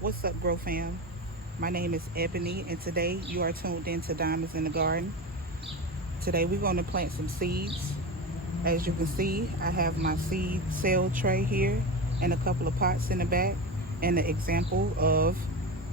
What's up, Grow Fam? My name is Ebony, and today you are tuned in to Diamonds in the Garden. Today we're going to plant some seeds. As you can see, I have my seed cell tray here and a couple of pots in the back, and an example of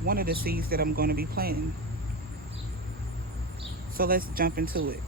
one of the seeds that I'm going to be planting. So let's jump into it.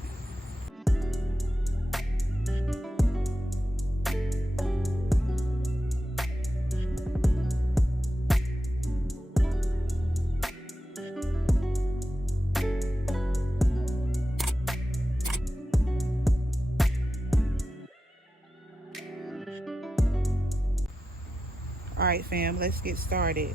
Alright fam, let's get started.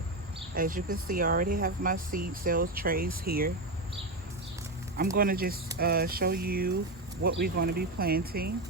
As you can see, I already have my seed cells trays here. I'm going to just show you what we're going to be planting.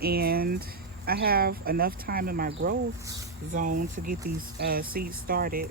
And I have enough time in my growth zone to get these seeds started.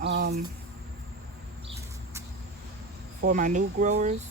For my new growers,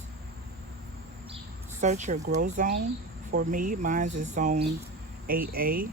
search your grow zone. For me, mine is zone 8A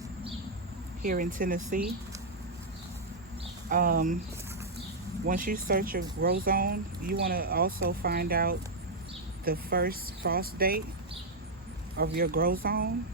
here in Tennessee. Once you search your grow zone, you want to also find out the first frost date of your grow zone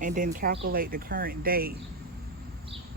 and then calculate the current date.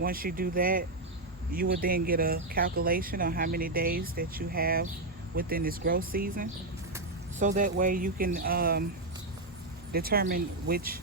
Once you do that, you will then get a calculation on how many days that you have within this growth season. So that way you can determine which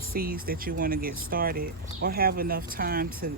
seeds that you want to get started or have enough time to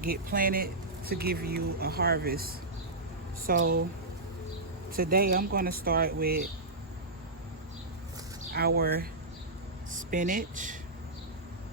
get planted to give you a harvest. So today I'm going to start with our spinach,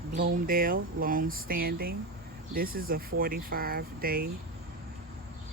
Bloomsdale, long standing. This is a 45-day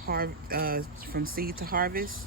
from seed to harvest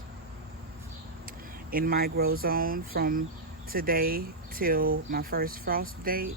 in my grow zone from today till my first frost date.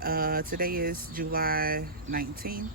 Today is July 19th.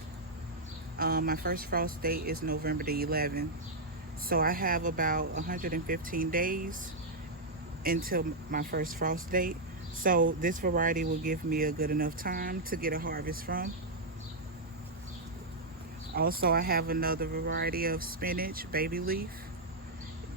My first frost date is November the 11th. So I have about 115 days until my first frost date. So this variety will give me a good enough time to get a harvest from. Also, I have another variety of spinach, baby leaf.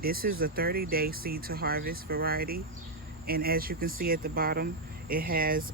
This is a 30-day seed to harvest variety. And as you can see at the bottom, it has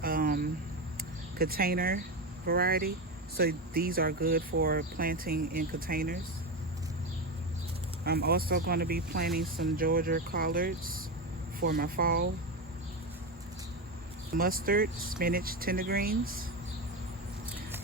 container variety. So these are good for planting in containers. I'm also going to be planting some Georgia collards for my fall. Mustard, spinach, tender greens.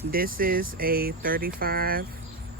This is a 35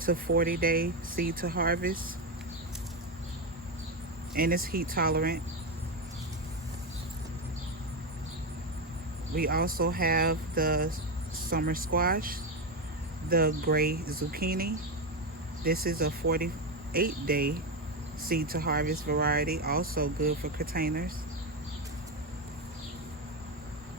to 40-day seed to harvest, and it's heat tolerant. We also have the summer squash, the gray zucchini. This is a 48-day seed to harvest variety, also good for containers.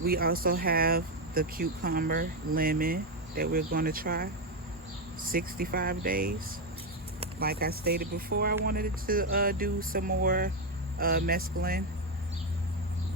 We also have the cucumber lemon that we're going to try, 65 days. Like I stated before, I wanted to do some more Mesclun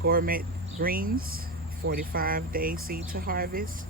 gourmet greens, 45-day seed to harvest.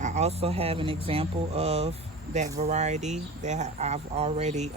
I also have an example of that variety that I've already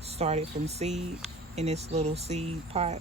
started from seed in this little seed pot.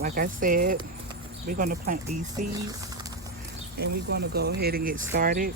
Like I said, we're going to plant these seeds and we're going to go ahead and get started.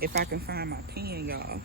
If I can find my pen, y'all.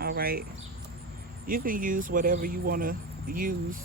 All right, you can use whatever you want to use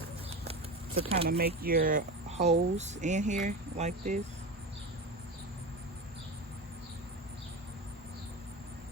to kind of make your holes in here like this,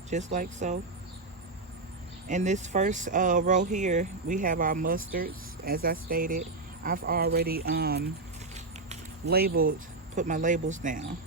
just like so. In this first row here, we have our mustards. As I stated, I've already put my labels down.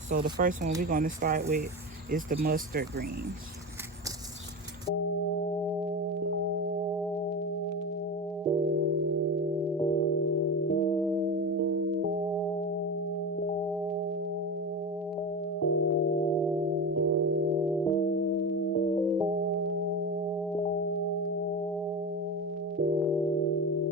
So the first one we're going to start with is the mustard greens.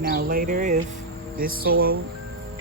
Now later, if this soil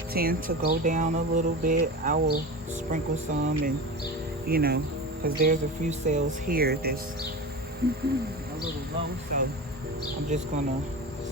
tends to go down a little bit, I will sprinkle some, and you know, because there's a few cells here that's a little low, so I'm just gonna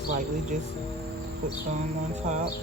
slightly just put some on top.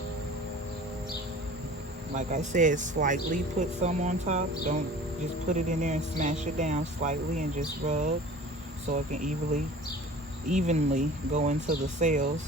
Like I said, slightly put some on top. Don't just put it in there and smash it down slightly, and just rub so it can evenly go into the cells,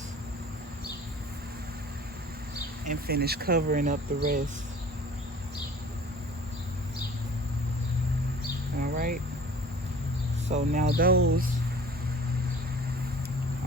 and finish covering up the rest. All right, so now those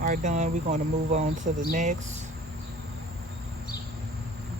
are done. We're going to move on to the next.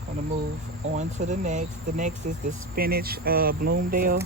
I'm going to move on to the next. The next is the spinach Bloomsdale.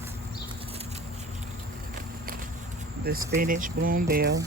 The spinach Bloomsdale.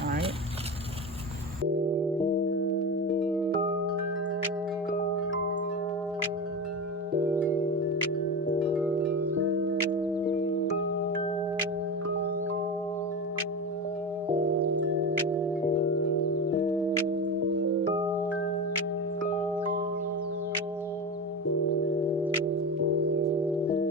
All right.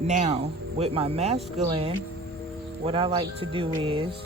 Now, with my mesclun, what I like to do is,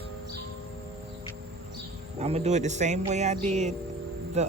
I'm gonna do it the same way I did the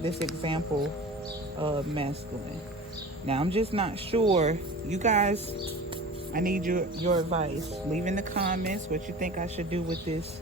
this example of mesclun. Now, I'm just not sure. You guys, I need your advice. Leave in the comments what you think I should do with this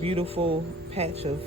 beautiful patch of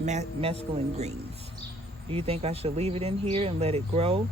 mesclun greens. Do you think I should leave it in here and let it grow?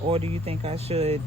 Or do you think I should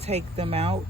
take them out,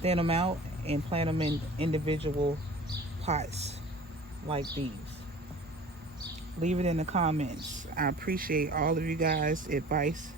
thin them out, and plant them in individual pots like these? Leave it in the comments. I appreciate all of you guys' advice.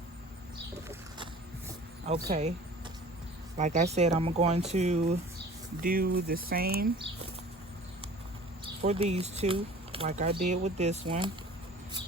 Okay, like I said, I'm going to do the same for these two like I did with this one.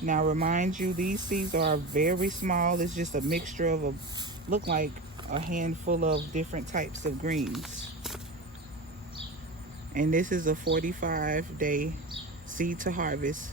Now, remind you, these seeds are very small. It's just a mixture of look like a handful of different types of greens. And this is a 45-day seed to harvest.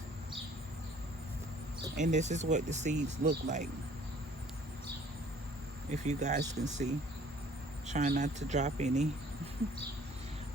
And this is what the seeds look like. If you guys can see. Try not to drop any.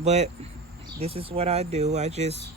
But this is what I do. I just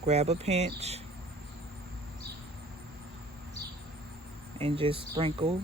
grab a pinch and just sprinkle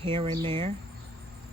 here and there.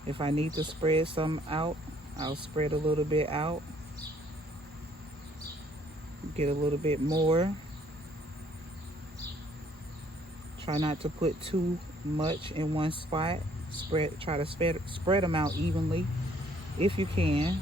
If I need to spread some out, I'll spread a little bit out. Get a little bit more. Try not to put too much in one spot. Try to spread them out evenly if you can.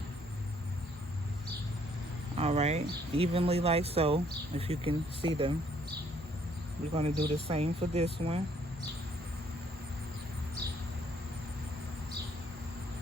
All right, evenly like so, if you can see them. We're going to do the same for this one.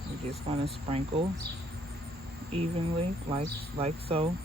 We're just going to sprinkle evenly like so.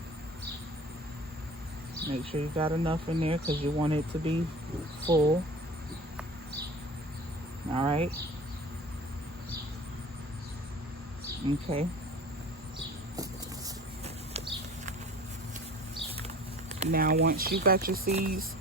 Make sure you got enough in there because you want it to be full. All right. Okay. Now, once you got your seeds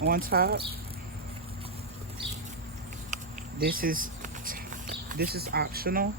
on top, this is optional,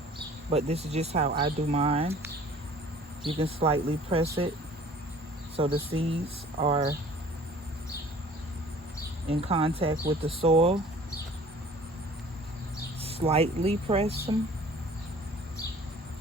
but this is just how I do mine. You can slightly press it so the seeds are in contact with the soil. Slightly press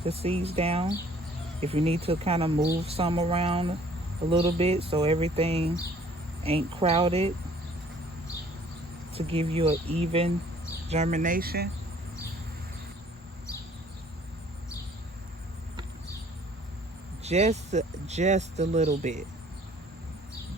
the seeds down. If you need to kind of move some around a little bit so everything ain't crowded, to give you an even germination. Just a little bit.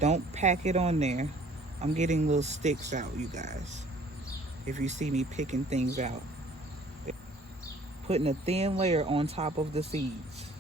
Don't pack it on there. I'm getting little sticks out, you guys. If you see me picking things out. Putting a thin layer on top of the seeds.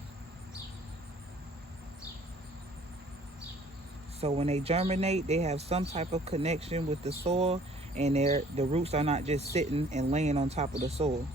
So when they germinate, they have some type of connection with the soil, and the roots are not just sitting and laying on top of the soil.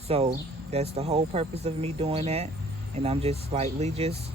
So that's the whole purpose of me doing that. And I'm just slightly just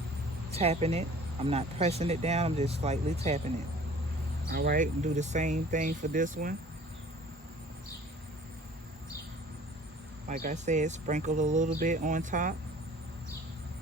tapping it. I'm not pressing it down, I'm just slightly tapping it. All right, do the same thing for this one. Like I said, sprinkle a little bit on top.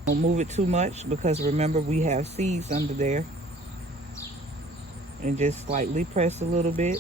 Don't move it too much because remember we have seeds under there. And just slightly press a little bit.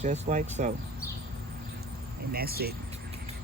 Just like so. And that's it.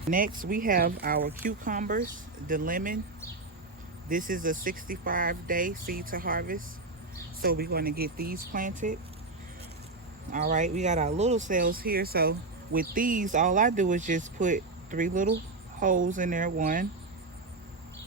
Next we have our cucumbers, the lemon. This is a 65-day seed to harvest. So we're going to get these planted. All right, we got our little cells here. So with these, all I do is just put 3 little holes in there. 1,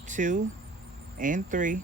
2, and 3.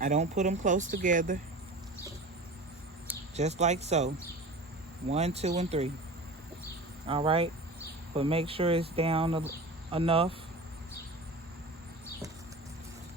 I don't put them close together. Just like so. 1, 2, and 3. All right, but make sure it's down enough.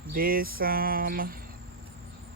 This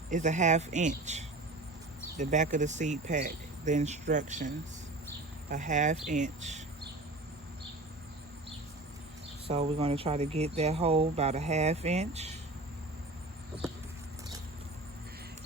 is a 1/2 inch. The back of the seed pack, the instructions, a 1/2 inch. So we're going to try to get that hole about a 1/2 inch.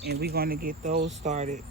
And we're going to get those started,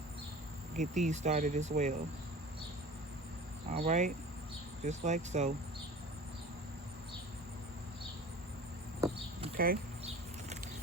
get these started as well. All right, just like so. Okay.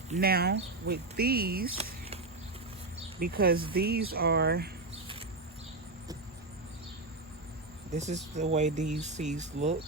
Now with these, because these are, this is the way these seeds look.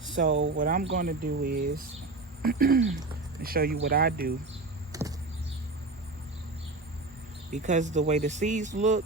So what I'm going to do is show you what I do. Because the way the seeds look,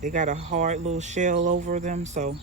they got a hard little shell over them. So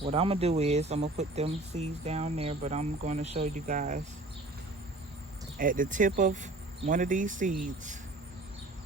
what I'm gonna do is I'm gonna put them seeds down there, but I'm going to show you guys at the tip of one of these seeds.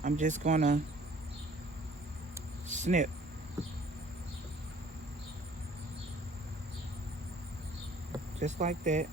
I'm just gonna snip. Just like that.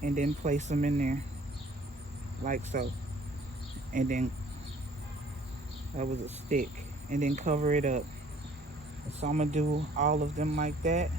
And then place them in there. Like so. And then, that was a stick. And then cover it up. So I'm gonna do all of them like that.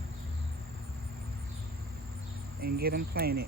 And get them planted.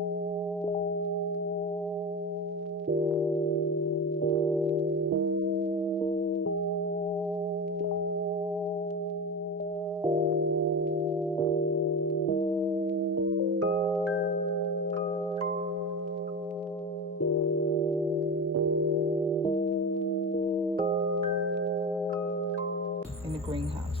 In the greenhouse.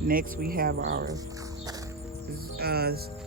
Next we have our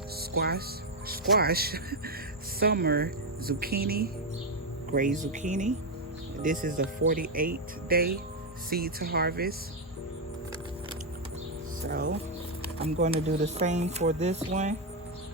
squash summer zucchini, gray zucchini. This is a 48-day seed to harvest. So I'm going to do the same for this one.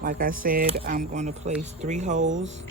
Like I said, I'm going to place 3 holes.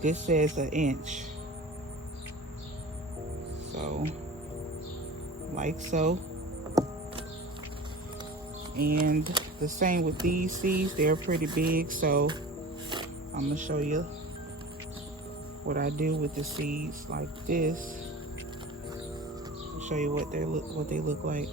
This says 1 inch. So, like so. And the same with these seeds. They're pretty big, so I'm going to show you what I do with the seeds like this. I'll show you what they look like.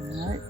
Alright.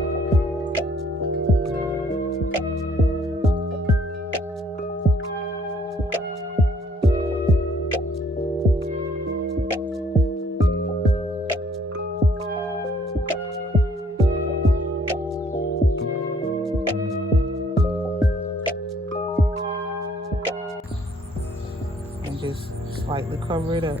Just slightly cover it up.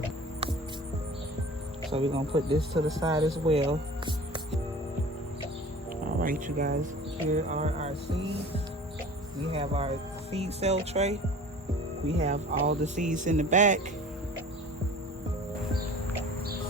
So we're gonna put this to the side as well. All right, you guys, here are our seeds. We have our seed cell tray. We have all the seeds in the back,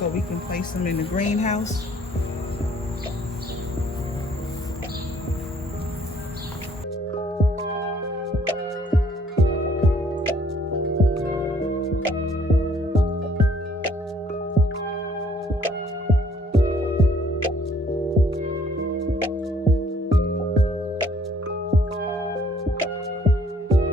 so we can place them in the greenhouse.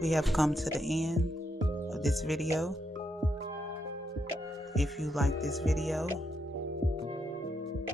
We have come to the end of this video. If you like this video,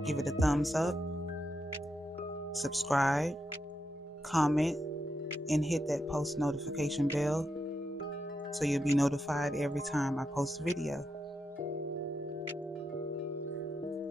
give it a thumbs up, subscribe, comment, and hit that post notification bell so you'll be notified every time I post a video.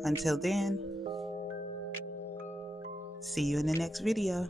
Until then, see you in the next video.